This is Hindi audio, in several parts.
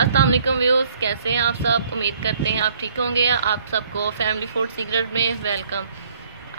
अस्सलाम वालेकुम व्यूअर्स, कैसे हैं आप सब। उम्मीद करते हैं आप ठीक होंगे। आप सबको फैमिली फूड सीक्रेट में वेलकम।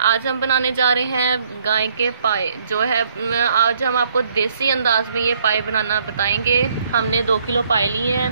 आज हम बनाने जा रहे हैं गाय के पाए जो है। आज हम आपको देसी अंदाज में ये पाए बनाना बताएंगे। हमने 2 किलो पाए लिए हैं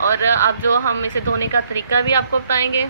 और अब जो हम इसे धोने का तरीका भी आपको बताएंगे।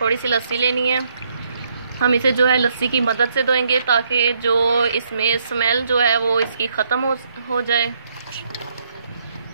थोड़ी सी लस्सी लेनी है, हम इसे जो है लस्सी की मदद से धोएंगे ताकि जो इसमें स्मेल जो है वो इसकी ख़त्म हो जाए।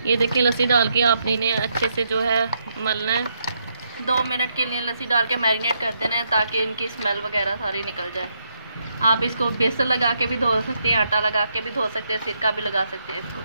ये देखिए, लस्सी डाल के आपने इन्हें अच्छे से जो है मलना है। 2 मिनट के लिए लस्सी डाल के मैरिनेट कर देना है ताकि इनकी स्मेल वगैरह सारी निकल जाए। आप इसको बेसन लगा के भी धो सकते हैं, आटा लगा के भी धो सकते हैं, सिरका भी लगा सकते हैं इसको।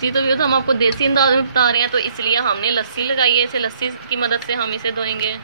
जी तो व्यूअर्स, हम आपको देसी अंदाज में बता रहे हैं तो इसलिए हमने लस्सी लगाई है। इसे लस्सी की मदद से हम इसे धोएंगे।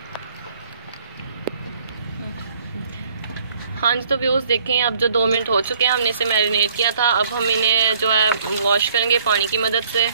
हाँ जी तो व्यूअर्स देखें, अब जो 2 मिनट हो चुके हैं, हमने इसे मैरिनेट किया था। अब हम इन्हें जो है वॉश करेंगे पानी की मदद से।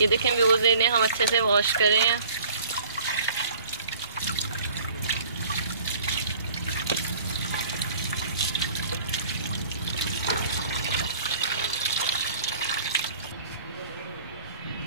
ये देखें व्यूअर्स, इन्हें हम अच्छे से वॉश कर रहे हैं।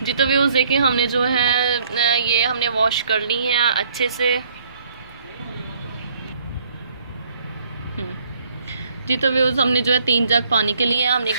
जी तो व्यूअर्स देखें, हमने जो है ये हमने वॉश कर ली है अच्छे से। जी तो व्यूअर्स, हमने जो है 3 जग पानी के लिए हमने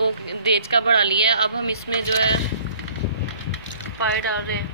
वो देज का बढ़ा लिया है। अब हम इसमें जो है पाए डाल रहे हैं।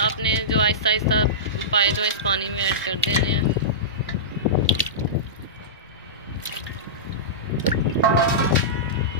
आपने जो आहिस्ता आहिस्ता पाए जो इस पानी में ऐड कर देने हैं।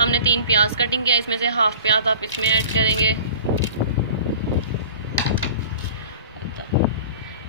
हमने 3 प्याज कटिंग किया, इसमें से हाफ प्याज आप इसमें ऐड करेंगे।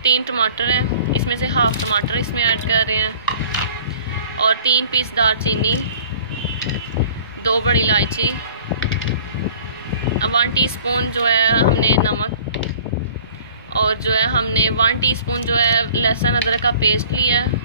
3 टमाटर है, इसमें से हाफ टमाटर इसमें ऐड कर रहे हैं। और 3 पीस दालचीनी, 2 बड़ी इलायची, 1 टीस्पून जो है हमने नमक, और जो है हमने 1 टीस्पून जो है लहसुन अदरक का पेस्ट लिया है।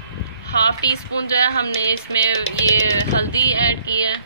हाफ टी स्पून जो है हमने इसमें ये हल्दी ऐड की है।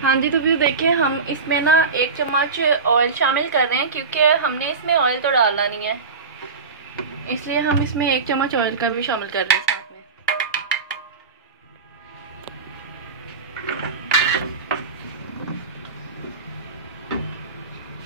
हाँ जी तो व्यू देखिए, हम इसमें ना 1 चम्मच ऑयल शामिल कर रहे हैं क्योंकि हमने इसमें ऑयल तो डालना नहीं है, इसलिए हम इसमें 1 चम्मच ऑयल का भी शामिल कर रहे हैं साथ में।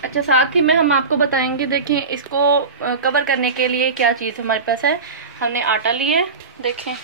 अच्छा, साथ ही में हम आपको बताएंगे, देखें इसको कवर करने के लिए क्या चीज़ हमारे पास है। हमने आटा लिए, देखें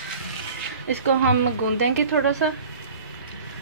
इसको हम गूंदेंगे थोड़ा सा,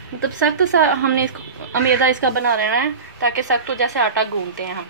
मतलब सख्त सा हमने इसको मैदा इसका बना लेना है ताकि सख्त जैसे आटा गूंदते हैं हम,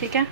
ठीक है।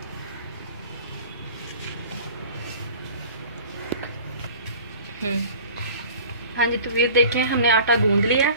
हाँ जी तो व्यूअर्स देखें, हमने आटा गूंद लिया,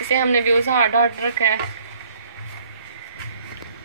इसे हमने व्यूअर्स हार्ड रखा है।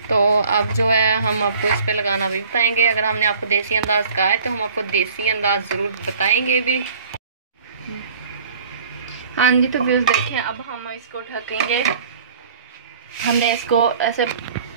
तो अब जो है हम आपको इस पे लगाना भी बताएंगे। अगर हमने आपको देसी अंदाज कहा है तो हम आपको देसी अंदाज ज़रूर बताएंगे भी। हाँ जी तो व्यूअर्स देखें, अब हम इसको ढकेंगे। हमने इसको ऐसे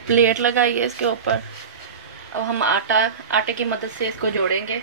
प्लेट लगाई है इसके ऊपर। अब हम आटे की मदद से इसको जोड़ेंगे।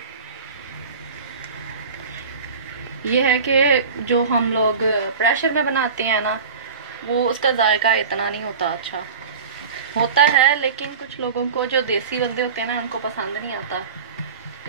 ये है कि जो हम लोग प्रेशर में बनाते हैं ना, वो उसका जायका इतना नहीं होता, अच्छा होता है, लेकिन कुछ लोगों को जो देसी बंदे होते हैं ना, उनको पसंद नहीं आता।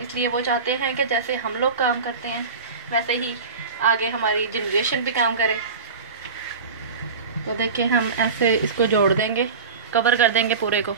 इसलिए वो चाहते हैं कि जैसे हम लोग काम करते हैं वैसे ही आगे हमारी जनरेशन भी काम करे। तो देखिए, हम ऐसे इसको जोड़ देंगे, कवर कर देंगे पूरे को।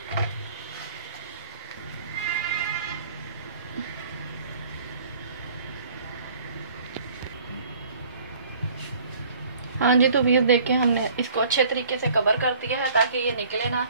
हाँ जी तो व्यूअर्स देखें, हमने इसको अच्छे तरीके से कवर कर दिया है ताकि ये निकले ना।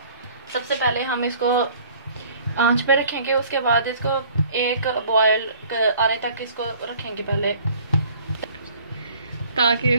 सबसे पहले हम इसको आंच पे रखेंगे, उसके बाद इसको एक बॉयल आने तक इसको रखेंगे पहले, ताकि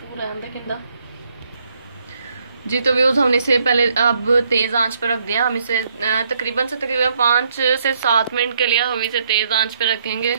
पूरा अंदर जी तो व्यूअर्स, हमने इसे पहले अब तेज आंच पर रख दिया। हम इसे तकरीबन 5 से 7 मिनट के लिए हम इसे तेज आंच पर रखेंगे।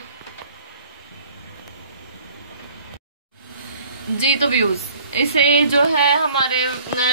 जी तो व्यूअर्स, इसे जो है हमारे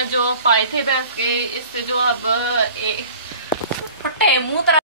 जो पाए थे भैंस के, इससे जो अब फटे मुंह तरह।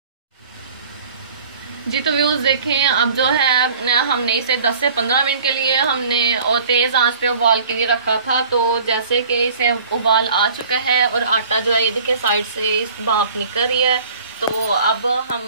जी तो व्यूअर्स देखें, अब जो है हमने इसे 10 से 15 मिनट के लिए हमने और तेज आंच पे उबाल के लिए रखा था। तो जैसे कि इसे उबाल आ चुका है और आटा जो है ये देखिए साइड से इस भाप निकल रही है। तो अब हम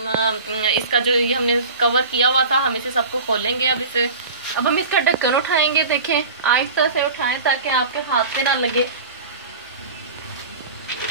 इसका जो ये हमने कवर किया हुआ था, हम इसे सबको खोलेंगे अब हम इसका ढक्कन उठाएंगे। देखें, आहिस्ता से उठाएं ताकि आपके हाथ पे ना लगे।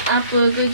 आप कोई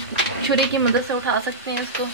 छुरी की मदद से उठा सकते हैं इसको।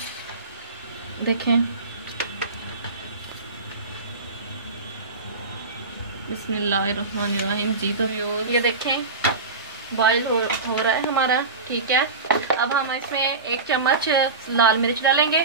देखें, बिस्मिल्लाहिर्रहमानिर्रहीम। जी तो ये देखें बॉयल हो रहा है हमारा, ठीक है। अब हम इसमें 1 चम्मच लाल मिर्च डालेंगे,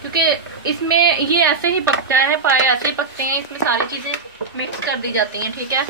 क्योंकि इसमें ये ऐसे ही पकता है, पाए ऐसे ही पकते हैं, इसमें सारी चीज़ें मिक्स कर दी जाती हैं, ठीक है।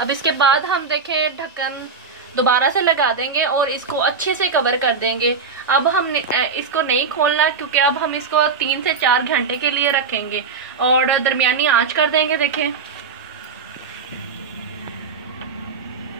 अब इसके बाद हम देखें ढक्कन दोबारा से लगा देंगे और इसको अच्छे से कवर कर देंगे। अब हम इसको नहीं खोलना, क्योंकि अब हम इसको 3 से 4 घंटे के लिए रखेंगे और दरमियानी आंच कर देंगे। देखें,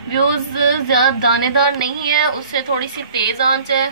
व्यूज ज्यादा दानेदार नहीं है, उससे थोड़ी सी तेज आंच है।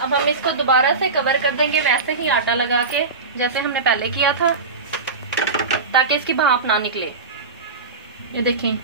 अब हम इसको दोबारा से कवर कर देंगे वैसे ही आटा लगा के, जैसे हमने पहले किया था, ताकि इसकी भाप ना निकले। ये देखें,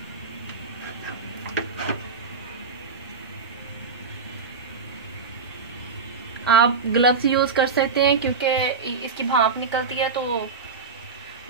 आप ग्लव्स यूज कर सकते हैं, क्योंकि इसकी भाप निकलती है, तो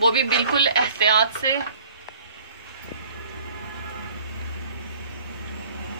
वो भी बिल्कुल एहतियात से,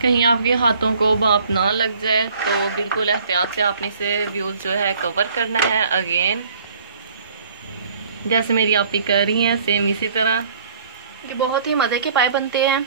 कहीं आपके हाथों को भाप ना लग जाए, तो बिल्कुल एहतियात से आपने इसे व्यूज जो है कवर करना है। अगेन जैसे मेरी आपी कर रही हैं, सेम इसी तरह। ये बहुत ही मज़े के पाए बनते हैं।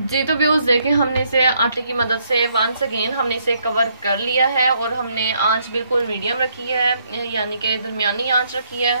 जी तो व्यूज देखें, हमने इसे आटे की मदद से वंस अगेन हमने इसे कवर कर लिया है और हमने आंच बिल्कुल मीडियम रखी है, यानी कि दरमियानी आंच रखी है।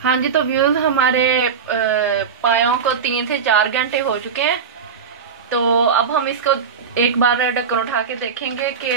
हाँ जी, तो व्यूज हमारे पायों को 3 से 4 घंटे हो चुके हैं। तो अब हम इसको एक बार ढक्कन उठा के देखेंगे कि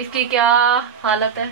इसकी क्या हालत है।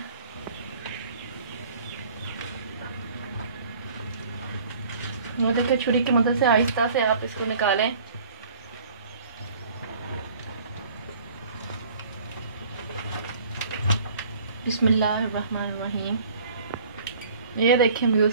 वो देखिए, छुरी की मदद से आहिस्ता से आप इसको निकालें। बिस्मिल्लाहिर्रहमानिर्रहीम। ये देखें व्यूज,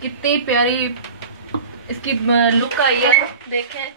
कितनी प्यारी इसकी लुक आई है। देखें,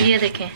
ये देखें,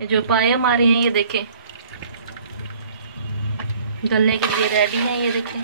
ये जो पाए हमारे हैं, ये देखें गलने के लिए रेडी हैं। ये देखें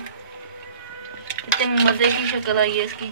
कितने मजे की शक्ल आई है इसकी।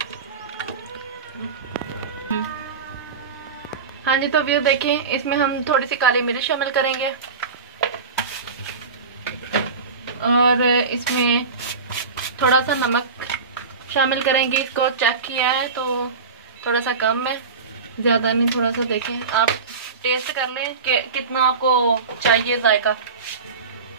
हाँ जी, तो व्यू देखें, इसमें हम थोड़ी सी काली मिर्च शामिल करेंगे और इसमें थोड़ा सा नमक शामिल करेंगे। इसको चेक किया है तो थोड़ा सा कम है, ज़्यादा नहीं, थोड़ा सा देखें, आप टेस्ट कर लें कि कितना आपको चाहिए जायका।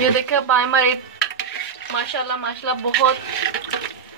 ये देखें पाए हमारे माशाल्लाह माशाल्लाह बहुत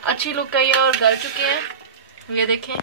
अच्छी लुक आई है और गल चुके हैं। ये देखें,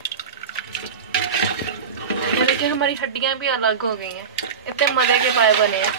ये देखें हमारी हड्डियां भी अलग हो गई हैं, इतने मजे के पाए बने हैं।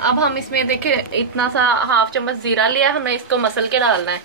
अब हम इसमें देखें इतना सा हाफ चम्मच जीरा लिया, हमें इसको मसल के डालना है,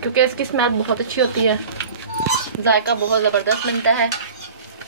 क्योंकि इसकी स्मेल बहुत अच्छी होती है, जायका बहुत ज़बरदस्त बनता है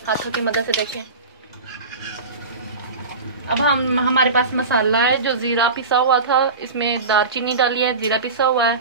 हाथों की मदद से। देखें, अब हमारे पास मसाला है, जो जीरा पिसा हुआ था, इसमें दालचीनी डाली है, जीरा पिसा हुआ है,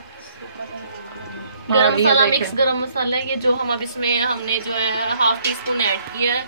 गरम मसाला, मिक्स गरम मसाला है ये, जो हम अब इसमें हमने जो है हाफ टी स्पून ऐड किया है।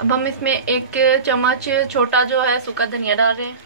अब हम इसमें 1 चम्मच छोटा जो है सूखा धनिया डाल रहे हैं।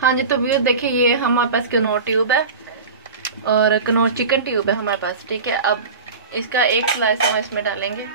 हाँ जी, तो व्यूअर देखिए, ये हमारे पास कनौर ट्यूब है और कनौर चिकन ट्यूब है हमारे पास, ठीक है। अब इसका 1 स्लाइस हम इसमें डालेंगे।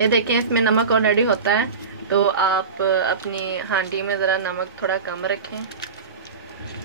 ये देखें, इसमें नमक ऑलरेडी होता है, तो आप अपनी हांडी में ज़रा नमक थोड़ा कम रखें।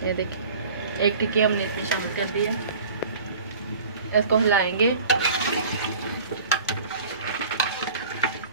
ये देखें, 1 टिक्की हमने इसमें शामिल कर दिया। इसको हिलाएंगे।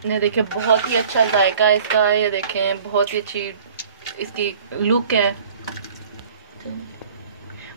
ये देखें, बहुत ही अच्छा जायका इसका है। ये देखें, बहुत ही अच्छी इसकी लुक है।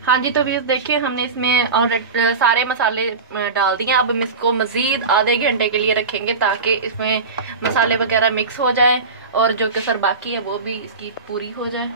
हाँ जी, तो भी देखिए, हमने इसमें ऑलरेडी सारे मसाले डाल दिए। अब हम इसको मज़ीद आधे घंटे के लिए रखेंगे, ताकि इसमें मसाले वगैरह मिक्स हो जाएं और जो कसर बाकी है वो भी इसकी पूरी हो जाए।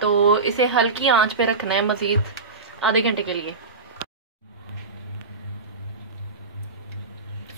तो इसे हल्की आंच पे रखना है मजीद आधे घंटे के लिए।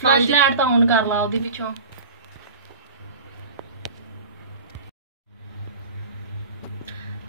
फ्लैश लाइट तो ऑन कर ला ਉਹਦੀ ਪਿੱਛੋਂ।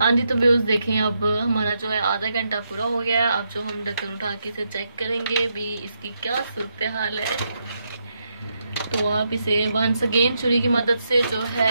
हाँ जी, तो व्यूज देखें, अब हमारा जो है आधा घंटा पूरा हो गया है। अब जो हम ढक्कन उठा के इसे चेक करेंगे भी इसकी क्या सूरत हाल है। तो आप इसे वंस अगेन छुरी की मदद से जो है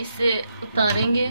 इसे उतारेंगे,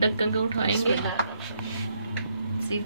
ढक्कन को उठाएंगे।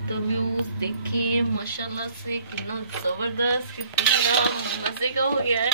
तो व्यूज देखें माशाल्लाह से कितना जबरदस्त, कितना मजे का हो गया है।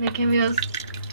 देखें व्यूज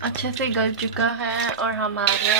अच्छे से गल चुका है और हमारे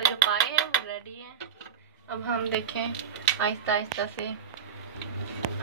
जो पाए हैं वो रेडी हैं। अब हम देखें आहिस्ता आहिस्ता से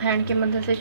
हैंड की मदद से,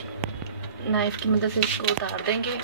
नाइफ की मदद से इसको उतार देंगे।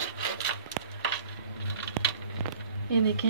ये देखें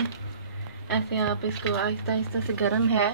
ऐसे आप इसको आहिस्ता आहिस्ता से गर्म है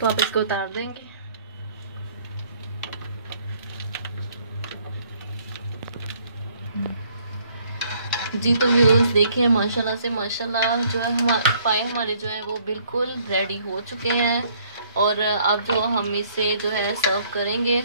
तो आप इसको उतार देंगे। जी तो व्यूअर्स देखें माशाल्लाह से माशाल्लाह जो है पाए हमारे जो है वो बिल्कुल रेडी हो चुके हैं। और अब जो हम इसे जो है सर्व करेंगे।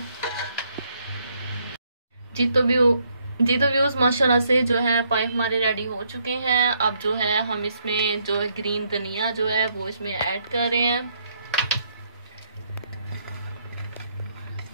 जी तो व्यूअर्स माशाल्लाह से जो है पाए हमारे रेडी हो चुके हैं। अब जो है हम इसमें जो ग्रीन धनिया जो है वो इसमें ऐड कर रहे हैं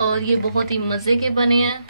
और ये बहुत ही मज़े के बने हैं।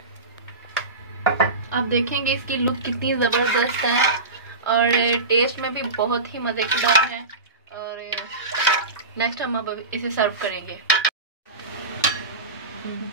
आप देखेंगे इसकी लुक कितनी ज़बरदस्त है और टेस्ट में भी बहुत ही मज़ेदार है। और नेक्स्ट हम अब इसे सर्व करेंगे।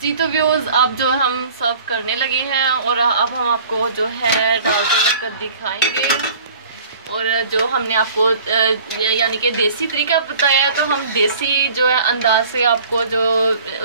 जी तो व्यूअर्स अब जो हम सर्व करने लगे हैं और अब हम आपको जो है डाल कर दिखाएंगे। और जो हमने आपको यानी कि देसी तरीका बताया, तो हम देसी जो है अंदाज से आपको जो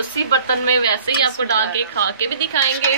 उसी बर्तन में वैसे ही आपको डाल के खा के भी दिखाएंगे।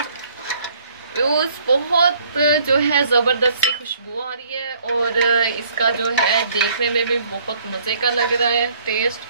बहुत जो है ज़बरदस्त सी खुशबू आ रही है और इसका जो है देखने में भी बहुत मज़े का लग रहा है टेस्ट।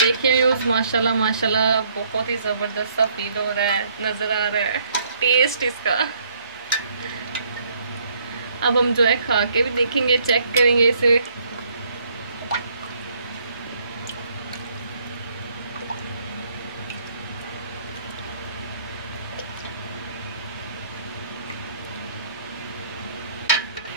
देखिए व्यूज़ माशाल्लाह माशाल्लाह बहुत ही ज़बरदस्त सा फील हो रहा है, नज़र आ रहा है टेस्ट इसका। अब हम जो है खा के भी देखेंगे, चेक करेंगे इसे।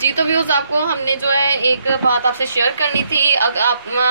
जी तो व्यूज आपको हमने जो है एक बात आपसे शेयर करनी थी।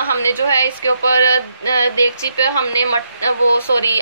हमने जो है इसके ऊपर देगची पे हमने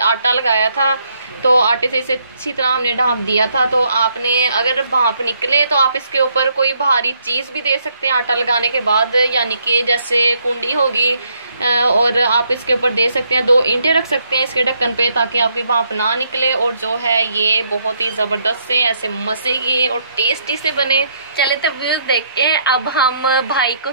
आटा लगाया था, तो आटे से इसे अच्छी तरह हमने ढाँप दिया था। तो आपने अगर भाप निकले तो आप इसके ऊपर कोई भारी चीज भी दे सकते हैं आटा लगाने के बाद, यानी कि जैसे कुंडी होगी और आप इसके ऊपर दे सकते हैं 2 ईंटें रख सकते हैं इसके ढक्कन पे ताकि आपकी भाप ना निकले। और जो है ये बहुत ही जबरदस्त से ऐसे मजे के और टेस्टी से बने। चले तो व्यूज देखते हैं। अब हम भाई को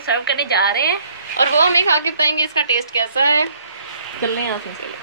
सर्व करने जा रहे हैं और वो हमें खा के बताएंगे इसका टेस्ट कैसा है। चल रहे हैं यहाँ से।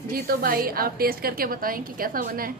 जी तो भाई आप टेस्ट करके बताएं कि कैसा बना है।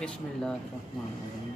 बिस्मिल्लाहिर्रहमानिर्रहीम।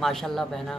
माशाल्लाह बहना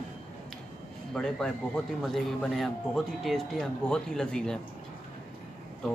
बड़े पाए बहुत ही मज़े के बने हैं, बहुत ही टेस्टी हैं, बहुत ही लजीज हैं। तो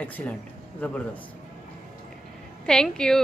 एक्सीलेंट, ज़बरदस्त। Thank you.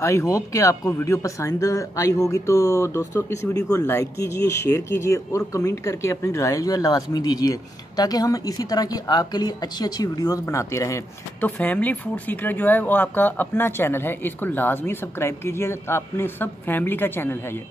आई होप कि आपको वीडियो पसंद आई होगी। तो दोस्तों इस वीडियो को लाइक कीजिए, शेयर कीजिए और कमेंट करके अपनी राय जो है लाजमी दीजिए, ताकि हम इसी तरह की आपके लिए अच्छी अच्छी वीडियोस बनाते रहें। तो फैमिली फूड सीक्रेट जो है वो आपका अपना चैनल है, इसको लाजमी सब्सक्राइब कीजिए। अपने सब फैमिली का चैनल है ये।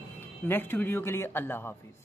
नेक्स्ट वीडियो के लिए अल्लाह हाफिज़।